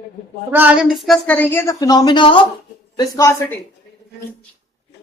थोड़ा आगे डिस्कस करेंगे द फिनोमिना ऑफ विस्कोसिटी।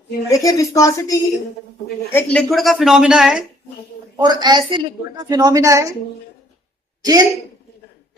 देखिए विस्कोसिटी एक लिक्विड का फिनोमिना है और ऐसे लिक्विड का फिनोमिना है जिन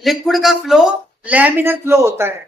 लिक्विड का फ्लो लैमिनर फ्लो होता है।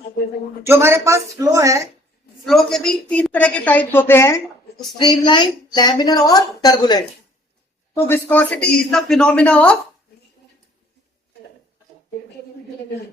जो हमारे पास फ्लो है, फ्लो के भी तीन तरह के टाइप होते हैं, स्ट्रीमलाइन, लैमिनर और टर्बुलेंट। तो viscosity is the phenomena of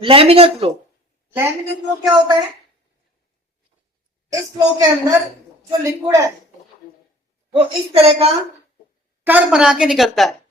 laminar flow. Laminar flow क्या होता है? इस फ्लो के अंदर जो लिक्विड है वो इस तरह का कर्व बना के निकलता है।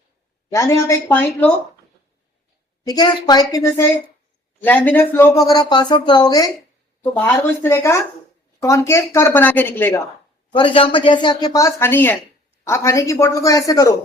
यानी आप एक पाइप लो, ठीक है, पाइप के अंदर से लैमिनर फ्लो को अगर आप पास आउट कराओगे तो बाहर वो इस तरह का कॉनकेव कर्व बना के निकलेगा। फॉर एग्जाम्पल जैसे आपके पास हनी है, आप हनी की बोतल को ऐसे करो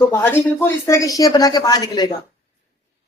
तो बाहर ही बिल्कुल इस तरह की शेप बना के बाहर निकलेगा।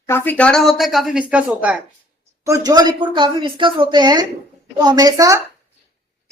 काफी गाढ़ा होता है, काफी विस्कस होता है। तो जो लिक्विड काफी विस्कस होते हैं वो हमेशा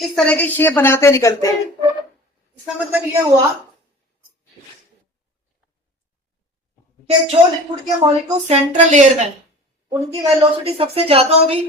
इस तरह की शेप बनाते निकलते हैं। इसका मतलब यह हुआ कि जो लिक्विड के मॉलिक्यूल सेंट्रल लेयर में, उनकी वेलोसिटी सबसे ज्यादा होगी,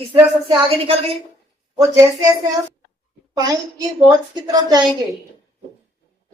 इस तरह सबसे आगे निकल गई। और जैसे जैसे हम पाइप की वॉल्स की तरफ जाएंगे,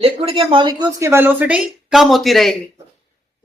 लिक्विड के मॉलिक्यूल्स की वेलोसिटी कम होती रहेगी।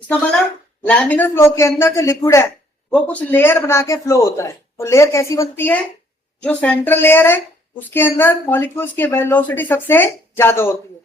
इसका मतलब लैमिनर फ्लो के अंदर जो लिक्विड है वो कुछ लेयर बना के फ्लो होता है। तो लेयर कैसी बनती है? जो सेंट्रल लेयर है उसके अंदर मॉलिक्यूल्स की वेलोसिटी सबसे ज्यादा होती है।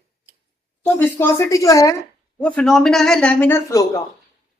तो विस्कोसिटी जो है वो फिनोमिना है लैमिनर फ्लो का।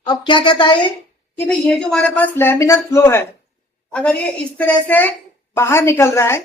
अब क्या कहता है ये कि भाई ये जो हमारे पास लैमिनर फ्लो है, अगर ये इस तरह से बाहर निकल रहा है,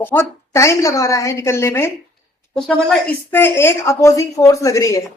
बहुत टाइम लगा रहा है निकलने में, तो उसका मतलब इस पे एक अपोजिंग फोर्स लग रही है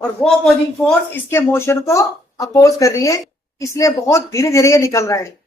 और वो अपोजिंग फोर्स इसके मोशन को अपोज कर रही है, इसलिए बहुत धीरे धीरे ये निकल रहा है।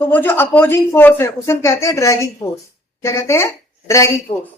तो वो जो अपोजिंग फोर्स है उसे हम कहते हैं ड्रैगिंग फोर्स। क्या कहते हैं? Dragging force.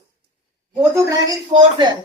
वो जो ड्रैगिंग फोर्स है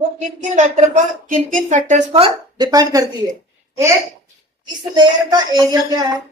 वो किन किन फैक्टर्स पर डिपेंड करती है? एक, इस लेयर का एरिया क्या है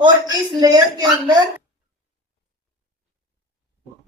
और इस लेयर के अंदर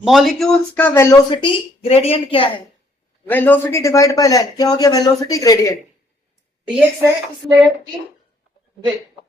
मॉलिक्यूल्स का वेलोसिटी ग्रेडियंट क्या है। वेलोसिटी डिवाइड बाय लेंथ क्या हो गया? Velocity gradient. dx है इस लेयर की विड्थ।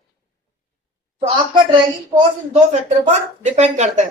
तो आपका ड्रैगिंग फोर्स इन दो फैक्टर पर डिपेंड करता है।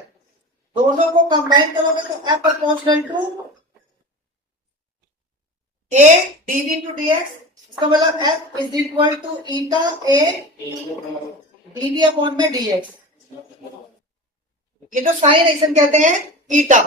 दोनों को कंबाइन करोगे तो F proportional to A dv into dx। इसका मतलब F is equal to eta A dv upon में dx। ये जो साइन है इसे कहते हैं ईटा।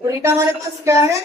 और ईटा हमारे पास क्या है?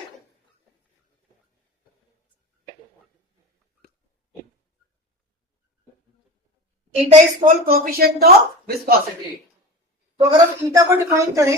Eta is called coefficient of viscosity. तो अगर हम ईटा को डिफाइन करें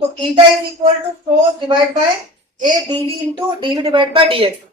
तो eta is equal to force divide by A DV into DV divide by DX.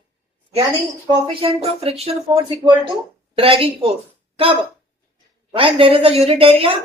यानी coefficient of friction force equal to dragging force. कब? When there is a unit area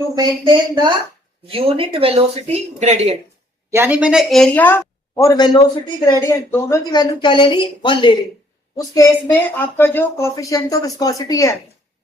to maintain the unit velocity gradient. यानी मैंने area और velocity gradient दोनों की value क्या ले ली? 1 ले ली। उस केस में आपका जो कोएफिशिएंट ऑफ विस्कोसिटी है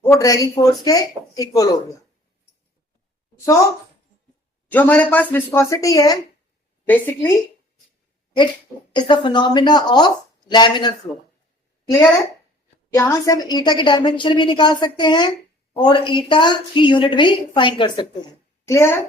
वो ड्रैगिंग फोर्स के इक्वल हो गया। सो जो हमारे पास विस्कोसिटी है basically it is the phenomena of laminar flow. Clear है? यहां से हम ईटा की डायमेंशन भी निकाल सकते हैं और ईटा की यूनिट भी फाइंड कर सकते हैं। क्लियर है?